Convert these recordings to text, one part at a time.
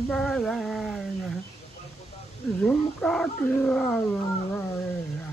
बनाना झुमका किया बनाना।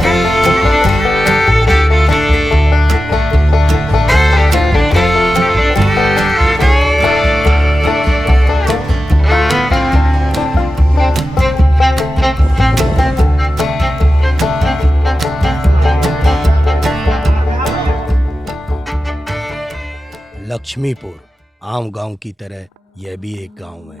लक्ष्मीपुर आम गांव की तरह यह भी एक गांव है।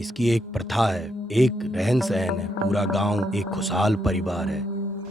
इसकी एक प्रथा है, एक रहन सहन है। पूरा गांव एक खुशहाल परिवार है,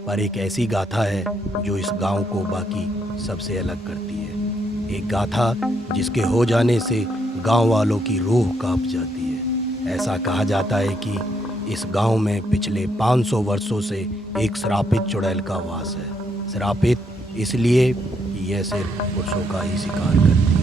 पर एक ऐसी गाथा है जो इस गांव को बाकी सबसे अलग करती है। एक गाथा जिसके हो जाने से गांव वालों की रूह कांप जाती है। ऐसा कहा जाता है कि इस गांव में पिछले 500 वर्षों से एक श्रापित चुड़ैल का वास है। श्रापित इसलिए कि यह सिर्फ पुरुषों का ही शिकार करती है,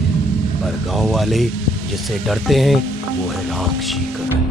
पर गांव वाले जिससे डरते हैं वो है राक्षसीकरण।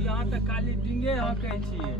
यहाँ तक खाली डिंगे हकै छियै।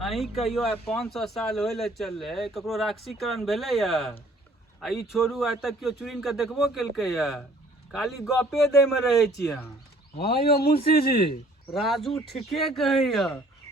अहीं कहियो आइ 500 साल होय ले चलले ककरो राक्षसीकरण भेलै या? आ ई छोड़ू आइ तक केओ चुड़ैल के देखबो केलकै या? खाली गपे दै में रहै छी अहाँ। हाँ यो मुंशी जी, राजू ठीके कहैया।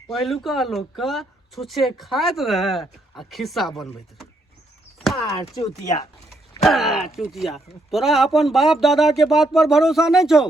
पहिलुका लोग का छुच्छे खाइत रहे आ खिस्सा बनबैत रहे। चुतिया तोरा अपन बाप दादा के बात पर भरोसा नहीं छौ?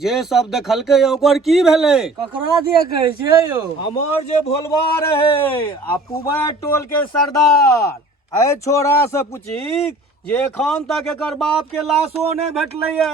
जे सब देखलकै ओकर की भेलै? ककरा दिया कहै छियै यो? हमर जे भोलवा रहे आ पुबै टोल के सरदार। ए छोरा से पूछी जे एखन तक एकर बाप के लाशो नहीं भेटलै है।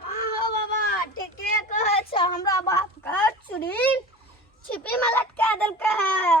हाँ बाबा ठीके कहे छ। हमरा बाप का चुड़ैल छिपी में लटका देलकै है।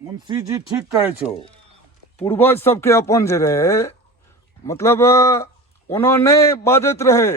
मुंशी जी ठीक कहे छो। पूर्वज सबके अपन जे रहे, मतलब ओना नहीं बाजत रहे,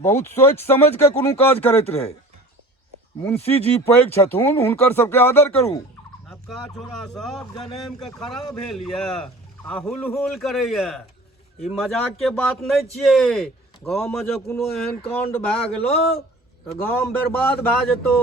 बहुत सोच समझ के कोनो काज करैत रहे। मुंशी जी पैघ छथुन, हुनकर सबके आदर करू। नवका छोरा सब जनेम के खड़ा भेल ये आ हुल करैया। ई मजाक के बात नहीं छिए। गांव में जो कोनो एहन कांड भए गेलो तो गांव बर्बाद भए जेतो,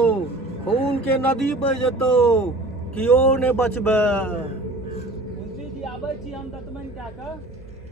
खून के नदी बह जेतो, कियो नहीं बचबे। मुंशी जी आबै छी हम दतमनि कए कऽ,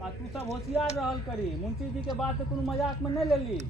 आ तू सब होशियार रहल करी। मुंशी जी के बात कोनो मजाक में नहीं लेली।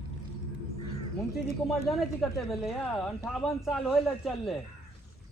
मुंशी जी के उम्र जाने छी कते भेलै या? 58 साल होय ले चलले।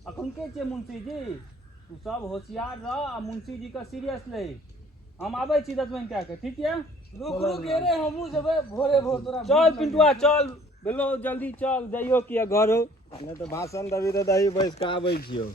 अखन के छियै मुंशी जी? तू सब होशियार रह आ मुंशी जी के सीरियस ले। हम आबै छी दतमनि कए कऽ, ठीक है? रुक रे, हमहू जेबै भोरे भोर तोरा। चल पिंटुआ चल, बेलो जल्दी चल, जाइयो किया घर हो। नहीं तो भाषण दबी तो दही बैस के आबै छियो।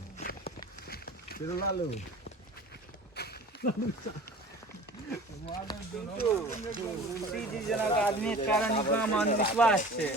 फिर ला लो। मुंशी जी जना आदमी के कारण ई गाम में अंधविश्वास छै।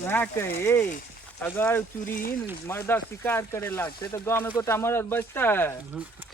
वहाँ कहे अगर चुड़ैल मर्दक शिकार करे लागते तो गाँव में एकोटा मर्द बचता है।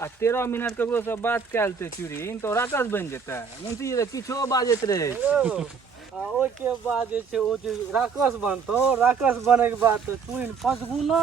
आ 13 मिनट ककरो से बात कैल ते चुड़ैल तो राक्षस बन जेता है। मुंशी जी किछो बाजैत रहे। ओइ के बाद जे छै ओ जे राक्षस बनतो, राक्षस बने के बाद तो चुड़ैल 5 गुना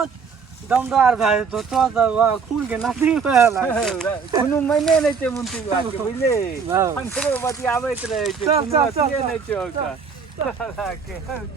दमदार भए जेतो। तो सब खून के नदी बहे लागतो। कोनो मने नहीं छै मुंशी बात के, बुझले? हमरो बतियाबैत रहे छै। चल, चल, चल, कोनो नहीं छै चल, ओकर।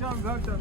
चल घर चल।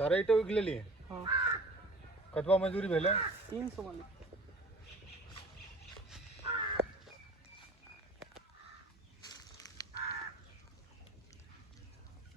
सारा ईटा उगले लिए हाँ कतवा मजदूरी भेले 300 मालिक।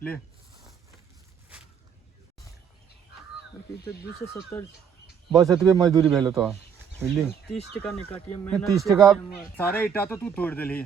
ले तो 270 बस इतने मजदूरी भेलो तो बुझली 30 टका नहीं काटिए 30 टका सारे ईटा तो तू तोड़ दिली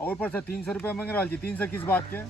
और ऊपर से 300 रुपया मांग रहा 300 किस बात के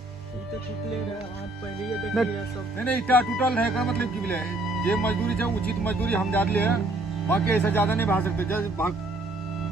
नहीं ईटा टूटल है का मतलब की बोले जे मजदूरी है उचित मजदूरी हम दे दिले बाकी ऐसा ज्यादा नहीं भाग सकते जा भाग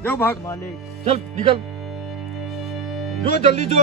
जाओ भाग मालिक चल निकल जो जल्दी जो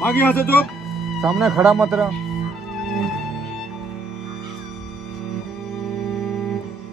भाग यहाँ से जो सामने खड़ा मत रह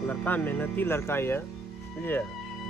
लड़का मेहनती लड़का है बुझलिए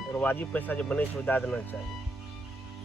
और वाजिब पैसा जो बने दे देना चाहिए।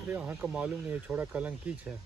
अरे अहाँ का मालूम नहीं है छोड़ा कलंकी है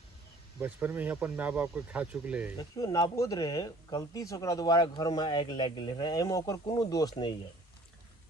बचपन में ही अपन माँ बाप को खा चुकले देखियो नाबोद रहे गलती से ओकरा दोबारा घर में आग लग गए रहे एमे ओकर कोनो दोष नहीं है।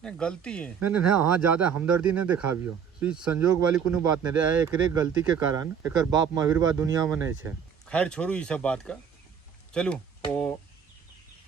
नहीं गलती है नहीं नहीं हाँ ज्यादा हमदर्दी नहीं दिखाबियो ई संजोग वाली कोनो बात नहीं रहे एकरे गलती के कारण एकर बाप महावीरवा दुनिया में नहीं है। खैर छोड़ू ई सब बात का चलू ओ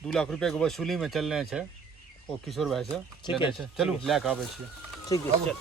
2 लाख रुपया के वसूली में चल रहे हैं ओ किशोर भाई से ठीक है चलू लैक आवे छिए ठीक है चल।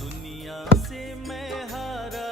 दुनिया से मैं हारा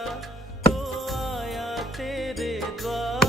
तो आया तेरे द्वार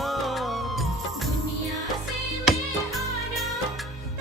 दुनिया से मैं हारा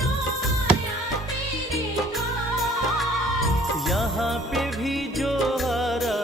तो आया तेरे द्वार यहाँ पे भी जो हारा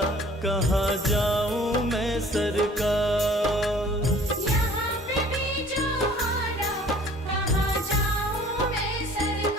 कहाँ जाऊँ मैं सरकार यहाँ पे भी जो हारा कहाँ जाऊँ मैं सरकार।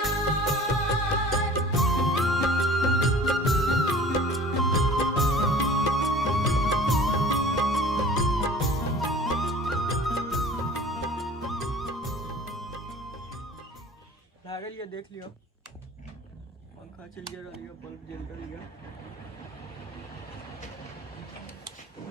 लागल ये देख लियो पंखा चलिए रहियो बल्ब जल रहियो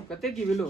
कते की भेलो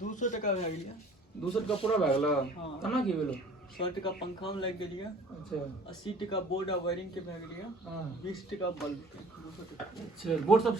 200 टका भए गेलिए 200 टका पूरा भए गेलो हाँ। केना की भेलो 100 टका पंखा में लग गेलिए अच्छा 80 टका बोर्ड आ वायरिंग के भए गेलिए हां 20 टका बल्ब के 200 टका अच्छा बोर्ड सब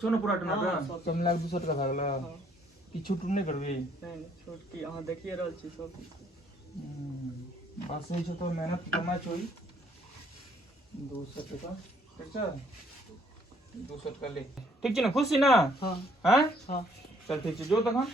छोनो पूरा टना हाँ, पे सब। सब मिला के 200 टका भए गेलो हाँ। की छूट नहीं करबी नहीं छोट की अहाँ देखिए रहल छी सब बात सही छै तो मेहनत करना चाहिए 200 टका ठीक छै 200 टका ले ठीक छै ना खुश छी ना हाँ हैं हाँ चल ठीक छै जो तखन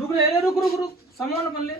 रुक रे रुक रुक रुक सामान अपन ले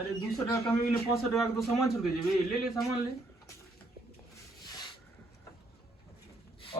अरे 200 टका कमी मिले 500 टका के तो सामान छोड़ के जेबे ले ले सामान ले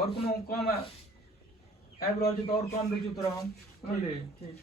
और कोनो काम आबि रहल छै तो और काम दै छियौ तोरा हम सुन ले ठीक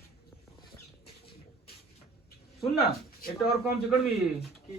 सुन ना एक और काम छै करबी की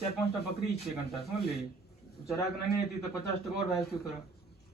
4-5टा बकरी छै कनटा सुन ले चरा के नहीं हेती तो 50 टका और भए जेतौ तोरा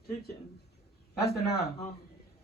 ठीक छै भए ना हाँ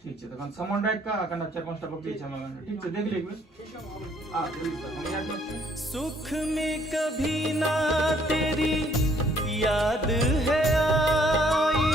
ठीक छै तखन सामान राखि का कनटा 4-5टा बकरी छै हमरा लग। ठीक छै देख ले एक बेर आ जल्दी से हम याद कर सुख में कभी ना तेरी याद है आई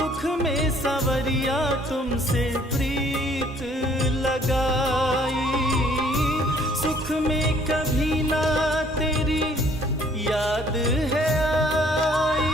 दुख में सवरिया तुमसे प्रीत लगाई सुख में कभी ना तेरी याद है आई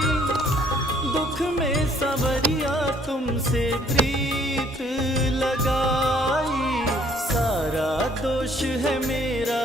दुख में सवरिया तुमसे प्रीत लगाई सारा दोष है मेरा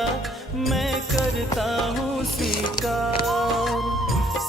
मैं करता हूँ स्वीकार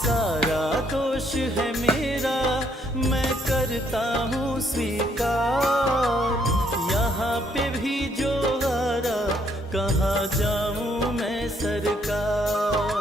सारा दोष है मेरा मैं करता हूँ स्वीकार यहाँ पे भी जो हारा कहाँ जाऊँ मैं सरकार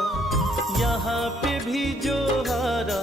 यहाँ पे भी जो हारा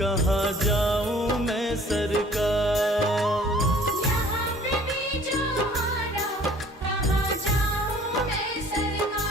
कहाँ जाऊँ मैं सरकार यहाँ पे भी जो हारा कहाँ जाऊँ मैं सरकार।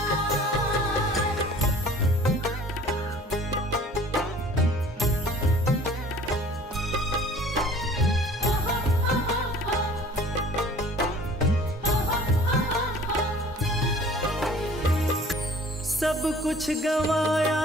सब कुछ गवाया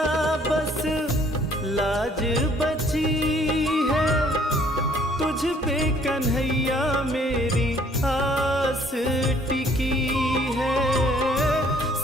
बस लाज बची है तुझ पे कन्हैया मेरी आस टिकी है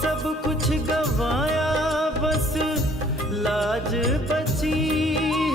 सब कुछ गवाया बस लाज बची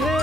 है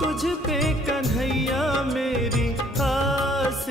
तुझ पे कन्हैया मेरी आस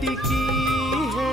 टिकी है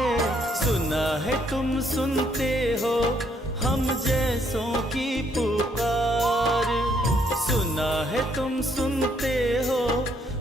सुना है तुम सुनते हो हम जैसों की पुकार, सुना है तुम सुनते हो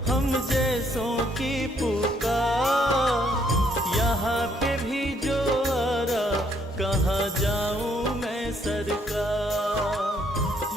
हम जैसों की पुकार। यहाँ पे भी जो आ रहा कहाँ जाऊँ मैं सरकार,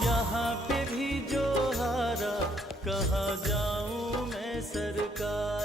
यहाँ पे भी जो आ रहा कहाँ जाऊँ मैं सरकार।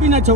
पीना छो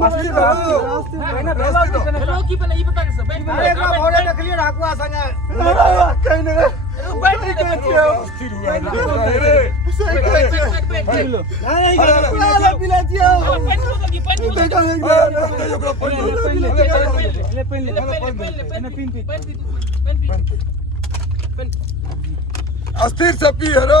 अस्थिर से पी हेरो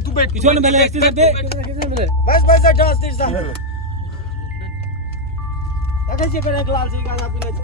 तू बैठ बस बस हटा अस्थिर सा लगे छे करे लाल से गाना पीना छो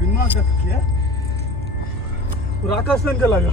बिनमा देख के राकेश लन के लगा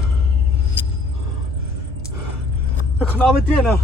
खनावती है ना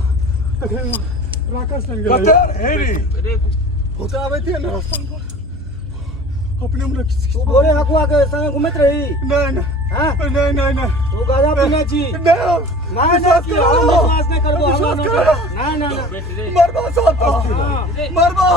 राकेश लन के लगा है रे होता आवती है ना रास्ता पर अपने में तू बोले हकुआ के संग घूमत रही नहीं नहीं हां नहीं नहीं नहीं तू गाजा पीना छी नहीं ना की हम विश्वास नहीं करबो हम ना ना मरबा साथ मरबा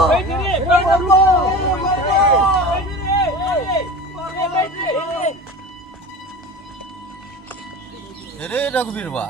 रे रघुवीरवा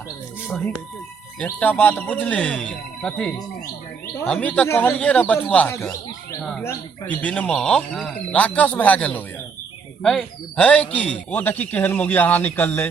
एकटा बात बुझली कथी हमी तो कहलिए रे बचुआ के कि बिनमा राकस भए गेलो है कि ओ देखी केहन मोगियाहा निकलले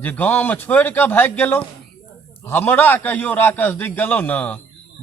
जे गांव में छोड़ के भाग गेलो। हमरा कहियो राकस दिख गेलो न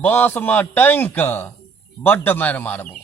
बांस में टांग के बड्ड मार मारबो।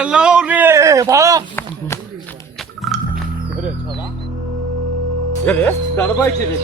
एलो रे भा अरे छोरा अरे डरबाई छे रे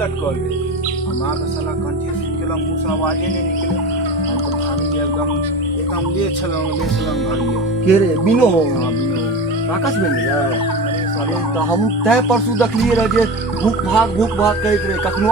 लटकल है। हमरा तो साला कंठी से निकला मुंह से आवाजे नहीं निकले। हम तो भागी एकदम ले छलंग भागी। के रे बिनो हां बिनो राकस में मिला अरे तो हम तय परसू देखलिए रह जे भूख भाग कहत रहे कखनो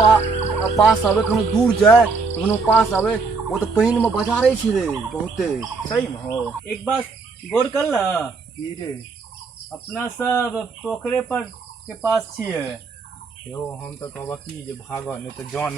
पास आवे कखनो दूर जाए कखनो पास आवे वो तो पानी में बाजारे छी रे बहुते सही में हो। एक बात गौर कर ला, की रे अपना सब पोखरे पर के पास छिए। यो हम तो कहबा की जे भागा नहीं तो जान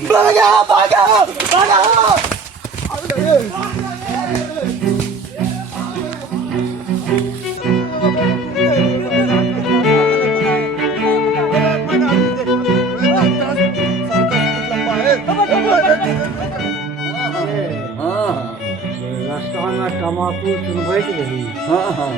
रास्ता में तम्बाकू चुनबैत रही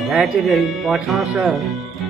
जाइत रही पाछा से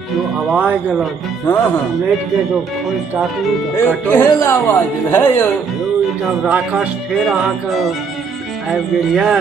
जो आवाज देलक उलट के जो खोज ताकलू केहन आवाज है यो तब राक्षस फेर अहाँके आबि गेल यऽ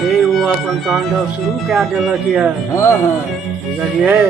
फिर वो अपन तांडव शुरू कए देलक यऽ बुझलियै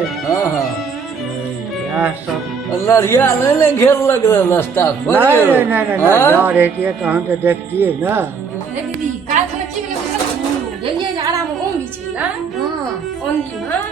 इएह सब लड़िया नहीं घेरलक रास्ता नहीं जा रहिए तो हम तो देखतियै ना दीदी काल खना की गेलै गेलियै जे आराम ओम भी छै ना ओंदी में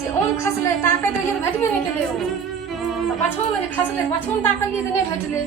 से ओम खसले ताकत रहियै भेटबे नहीं केलै ओ पाछो में जे खसले पाछो में ताकलियै तऽ नहीं भेटलै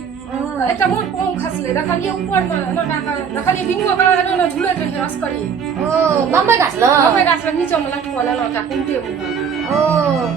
एकटा मोट ओम खसले देखलियै ऊपर में न ताकल देखलियै बिनुआ का न झुलैत रहै अस्करी ओ बम्बई गाछ में नीचे में लटकल न ता कुंटे ओ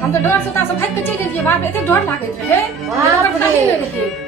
हम तो डर से ता से भाग के चलि गेलियै बाप एते डर लागैत रहै बाप रे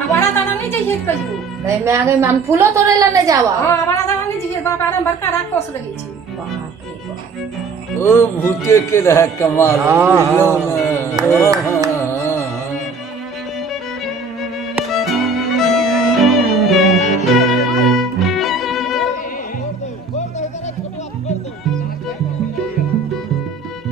अब बड़ा ताना नहीं चाहिए कहियो कहीं मैं आगे हम फूलो तोड़े ला नहीं जावा हां बड़ा ताना नहीं चाहिए बाप आराम बड़का राक्षस रहै छै बाप रे बाप ओ भूते के रह कमाल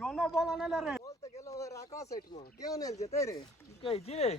जोनो बोला नहीं रे बोल तो गेलो राका सेट में क्यों नहीं जेते रे कहै छी रे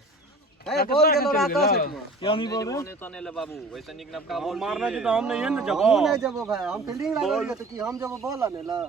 ए बोल गेलो राका सेट में क्यों नहीं बोल बोले तो नहीं ले बाबू वैसे निक नबका बोल मारना जी तो हम नहीं है ना जब हम नहीं जबो भाई हम फील्डिंग लगा तो कि हम जब बोला नहीं ला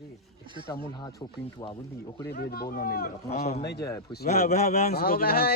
रे एकटा मुल्हा छो पिंटुआ बुद्धि ओकरे भेज बोलना नहीं ले अपना सब नहीं जाए फुसी वह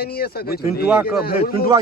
नहीं सके पिंटुआ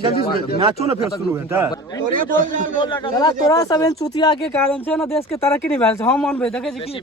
जल्दी से मैचो ना फिर शुरू हेता तोरे बोल लगा चला तोरा सब इन चुतिया के कारण से ना देश के तरक्की नहीं भेल छै हम मानबे देखे छी की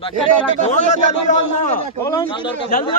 जल्दी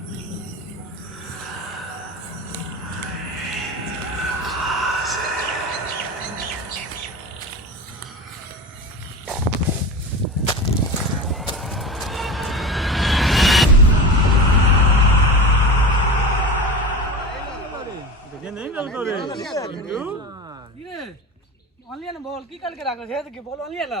ऑनलाइन बोल की कल के राखो छै कि बोल ऑनलाइन ना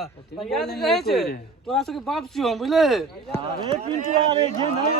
याद रहे छै तोरा सब के बाप छियो हम बुझले अरे पिंटुआ रे जे नहीं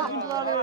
पिंटुआ रे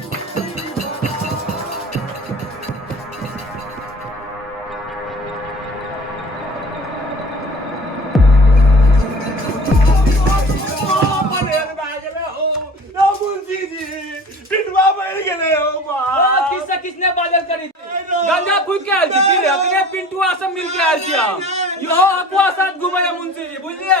किसने बादल करी गंजा फूक के आयल छी की रे अपने पिंटुआ सब मिल के आयल छी हम यो अकुआ साथ घुमै मुंशी जी बुझलिए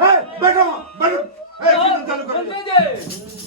हे बैठो चालू कर मुंशी जी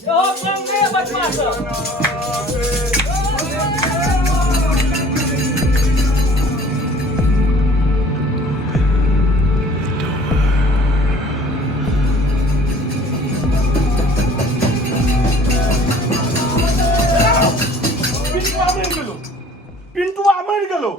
यो कम रे बदमाश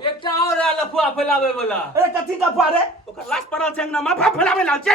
एकटा और है लफुआ फैलावे वाला। ए कथी का पारे ओकर लाश पड़ल छै अंगना माफा फैलावे लाल छै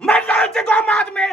मर रहल छै गांव आदमी।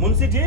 मुंशी जी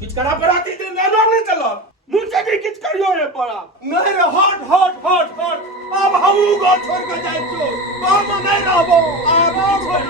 किछ करा पराती दे नालो नहीं चलो। मुंशी जी किछ करियो रे पड़ा नहीं रे हट हट हट हट अब हम गांव छोड़ के जाय छो गांव में नहीं रहबो आब छोड़।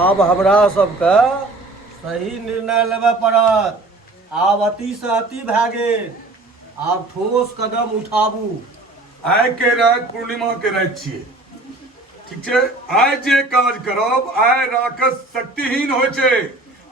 आब हमरा सबके सही निर्णय लेबे पड़त। आब अति से अति भए गेल, आब ठोस कदम उठाबू। आइ के रात पूर्णिमा के रात छियै, ठीक छै। आइ जे काज करब आइ राक्षस शक्तिहीन होइ छै,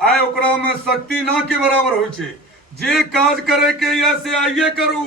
आइ ओकरा में शक्ति ना के बराबर होइ छै। जे काज करे के ये से आइए करू।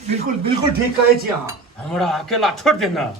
बिल्कुल बिल्कुल ठीक कहै छी अहाँ। हमरा अकेला छोड़ देना,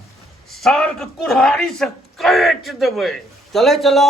सार के कुल्हाड़ी से काट देबै। चले चला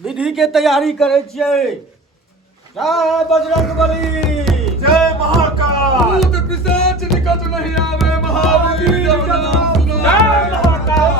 विधि के तैयारी करे छियै। जय बजरंगबली, जय महाकाल। भूत पिशाच निकट नहीं आवे, महावीर जब नाम सुनो। जय महाकाल।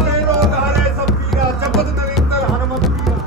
तेरो धारे सब पीरा जपत नरेंद्र हनुमत पीरा।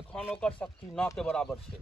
एखन ओकर शक्ति ना के बराबर छै।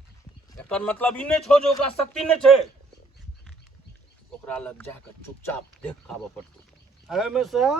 एकर मतलब ई नहीं छो जे ओकरा शक्ति नहीं छै। ओकरा लग जाकर चुपचाप देख के आबऽ पड़तौ। एहिमे से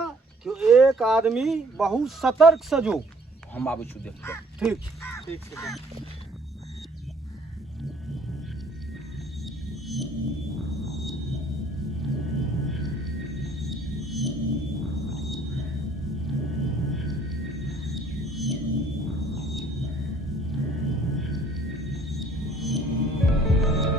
कि एक आदमी बहुत सतर्क से जो। हम आबै छी देख के। ठीक ठीक छै।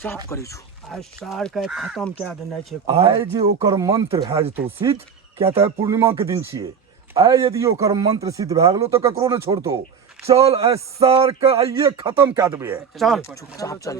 चाप करै छु। आइ सार के खत्म कए देने छै। आइ जे ओकर मंत्र भए जेतौ सिद्ध, किया तऽ पूर्णिमा के दिन छियै। आइ यदि ओकर मंत्र सिद्ध भए गेलो तऽ ककरो नहि छोड़तौ। चल आइ सार के आइये खत्म कए देबै। चल चुपचाप चल।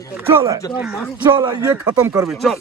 चल आइये खत्म करबै। चल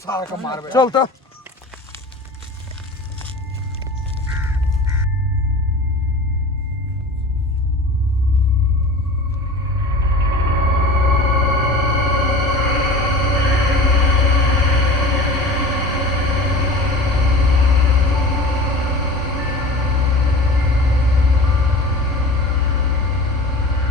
चल तऽ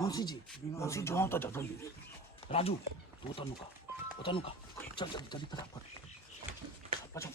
मुंशी जी जो तो जल्दी। राजू तू तनुका चल जल्दी फटाफट पचा।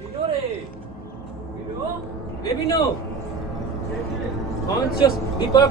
बिनो रे बिनो ए बिनो कौन छियो दीपक?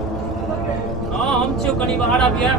हाँ हम छियो, कनी बाहर आबिया।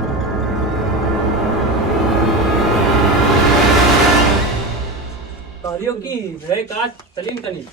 कहलियो की रे काज चलीन कनी।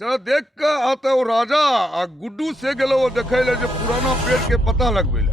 चलो देख के आते वो राजा आ गुड्डू से गेलो वो देखे ले जे पुराना पेड़ के पता लगबे ले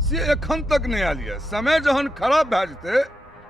से एखन तक नहीं आयल है। समय जहन खराब भए जेते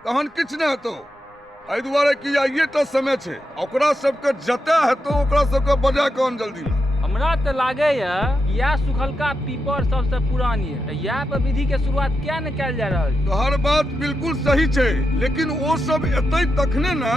तहन किछ नहीं हेतो। एहि दुआरे कि आइए टा समय छे, ओकरा सबके जते हेतो ओकरा सबके बजा के आन जल्दी में। हमरा तो लागे है यह सुखलका पीपर सबसे पुरानी है, तो यह पर विधि के शुरुआत क्या न कैल जा रहा है? तोहर बात बिल्कुल सही छे, लेकिन वो सब एतै तखने ना।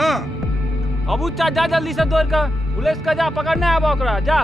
अबू चा जा जल्दी से दौड़ के पुलिस का जा पकड़ने आबो ओकरा जा।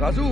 राजू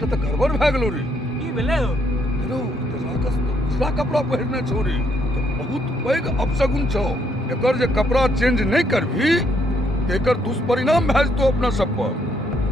तो गड़बड़ भए गेलो रे। की भेले हो? हेलो तो राकस तो दूसरा कपड़ा पहनने छोड़ी तो बहुत पैघ अपशगुन छो। एकर जे कपड़ा चेंज नहीं करभी तो एकर दुष्परिणाम भए जेतो अपना सब पर।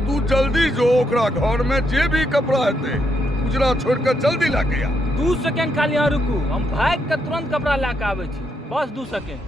तू जल्दी जो ओकरा घर में जे भी कपड़ा हेते उजरा छोड़ के जल्दी लाके आ। 2 सेकंड खाली यहाँ रुकू, हम भाग के तुरंत कपड़ा लाके आवे छी, बस 2 सेकंड।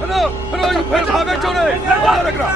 हेलो हेलो ये फिर भागे छोड़े मार एकरा।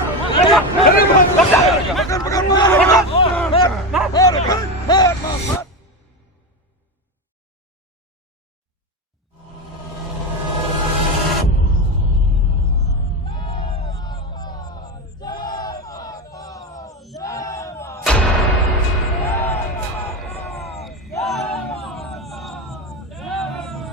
अरे पकड़ पकड़ मार मार।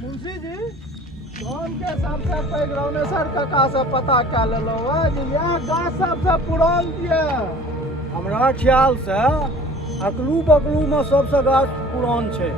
मुंशी जी गांव के सबसे पैघ रौनेसर काका से पता क्या लेलो है यह गाछ सबसे पुरान ये। हमरा ख्याल से अकलू बकलू में सबसे गाछ पुरान छे।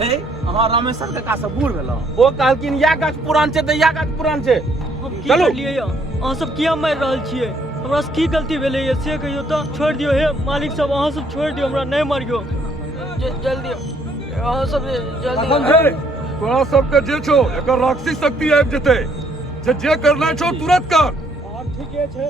हे अहाँ रामेश्वर काका से बूढ़ भेलो, वो कहलकिन या गाछ पुरान छे त या गाछ पुरान छे। चलो लिए अहाँ सब किया मार रहल छिए? हमरा से की गलती भेलै ये से कहियो तो छोड़ दियो। हे मालिक सब अहाँ सब छोड़ दियो, हमरा नहीं मारियो। जल्दी अहाँ सब जल्दी। तोरा सबके जे छो एकर राक्षसी शक्ति आबि जेते, जे करना छो तुरंत कर। और ठीके छे,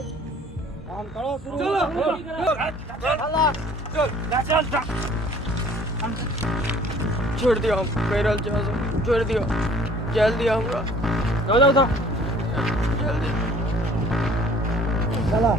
काम करो शुरू। चल छोड़ दियो, हम कह रहल छी सब छोड़ दियो जल्दी। हमरा जाओ जल्दी चला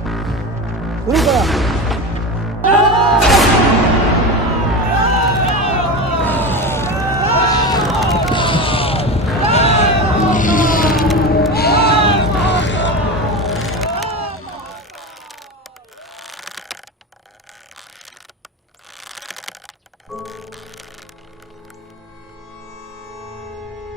शुरू करा।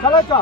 चलो चल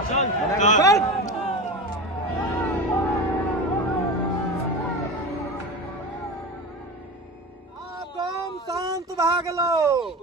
एकदम शांत भए गेलो।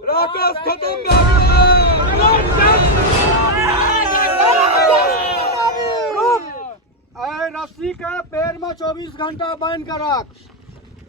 राकेश खत्म भए रुक, ए रस्सी के पैर में 24 घंटा बांध के रख।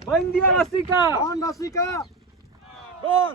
बांध दिया रस्सी का। कौन रस्सी का? कौन?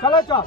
चलो चल।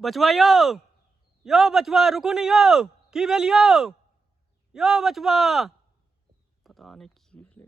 बचवा यो बचवा रुको नहीं यो, की भेल यो बचवा? पता नहीं की भेल।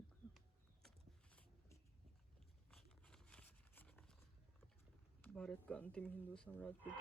भारत का अंतिम हिंदू साम्राज्य